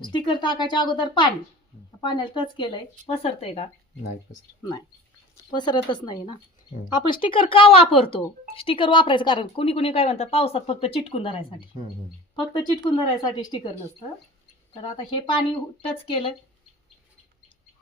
Sticker टाकायच्या अगोदर पाणी, पाण्याला टच केलंय, पसरतंय का? नाही नाही, पसरतच नाही ना. आपण स्टिकर का वापरतो? स्टिकर वापरायचं कारण कुणी कुणी काय म्हणतात पावसात फक्त चिटकून धरायसाठी, फक्त चिटकून धरायसाठी स्टिकर नसतं. तर आता हे पाणी टच केलं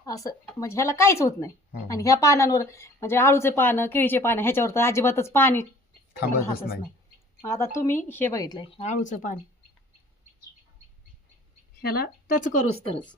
असं म्हणजे ह्याला काहीच होत नाही. आणि ह्या पानांवर म्हणजे आळूचे पानं, केळीचे पानं ह्याच्यावर तर अजिबातच पाणी राहतच नाही. आता तुम्ही हे बघितलंय आळूचं पाणी, ह्याला टच करूच तरच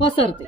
पसरते.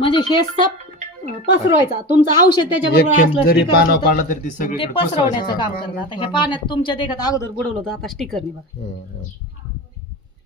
म्हणजे हे सब पसरवायचा तुमचं औषध त्याच्याबरोबर असलं जरी sticker पाना असलं पाडला तरी ती तर सगळी ते पसरवण्याचं काम करतात. आता ह्या पाण्यात तुमच्या देखत अगोदर बुडवलं होतं, आता स्टिकरने बघा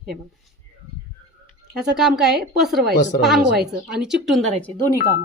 हे बघ. ह्याचं काम काय आहे? पसरवायचं, पांगवायचं आणि चिकटून धरायचे, दोन्ही काम.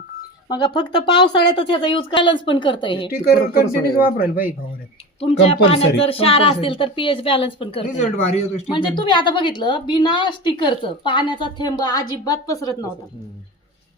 मग फक्त पावसाळ्यातच ह्याचा यूज बॅलन्स पण करतंय हे. स्टिकर कंटिन्यूस वापरायला पाहिजे. तुमच्या पाण्यात जर क्षार असतील तर पीएच बॅलन्स पण करते. रिझल्ट भारी होतो sticker. म्हणजे तुम्ही आता बघितलं बिना स्टिकरचं पाण्याचा थेंब अजिबात पसरत नव्हता,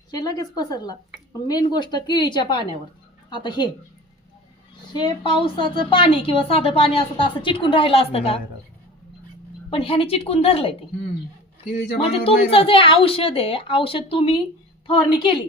हे लगेच पसरला. मेन गोष्ट केळीच्या पाण्यावर. आता हे पावसाचं पाणी किंवा साधं पाणी असतं तर असं चिटकून राहिलं असतं का? पण ह्याने चिटकून धरलंय ते. म्हणजे तुमचं जे औषध आहे, औषध तुम्ही फवारणी केली,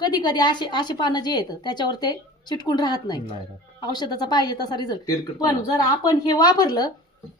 कधी कधी असे पानं जे येतं त्याच्यावर ते चिटकून राहत नाही, औषधाचा पाहिजे तसा रिझल्ट. पण जर आपण हे वापरलं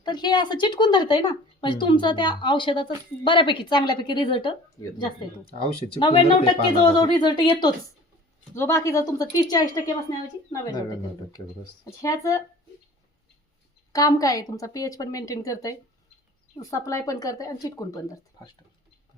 तर हे असं चिटकून धरतंय ना, म्हणजे तुमचं त्या औषधाचा बऱ्यापैकी चांगल्यापैकी रिझल्ट जास्त येतो. 99% जवळजवळ रिझल्ट येतोच. जो बाकीचा तुमचा 30-40% बसण्याऐवजी 99%. ह्याचं काम काय आहे? तुमचा पीएच पण मेंटेन करतंय, सप्लाय पण करतंय आणि चिटकून पण धरतंय.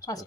Fast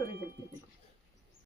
result.